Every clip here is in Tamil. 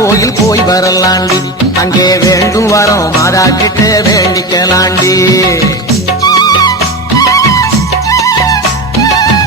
கோயில் போய் வரலாண்டி, அங்கே வேண்டும் வரோம் மாதா கிட்ட வேண்டிக்கலாண்டி.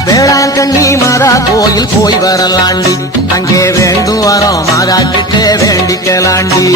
வேளாங்கண்ணி மாதா கோயில் போய் வரலாண்டி, அங்கே வேண்டும் வரோம் மாதா கிட்ட வேண்டிக்கலாண்டி.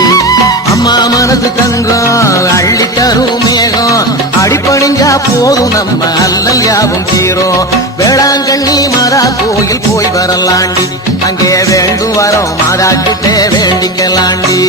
அம்மா மனசு தங்கம் அள்ளி தரும் மேகம், அடிப்பணிஞ்சா போதும் நம்ம அல்லல் யாவும் தீரும். வேளாங்கண்ணி மாதா கோயில் போய் வரலாண்டி, அங்கே வேண்டும் வரோம் மாதா கிட்ட வேண்டிக்கலாண்டி.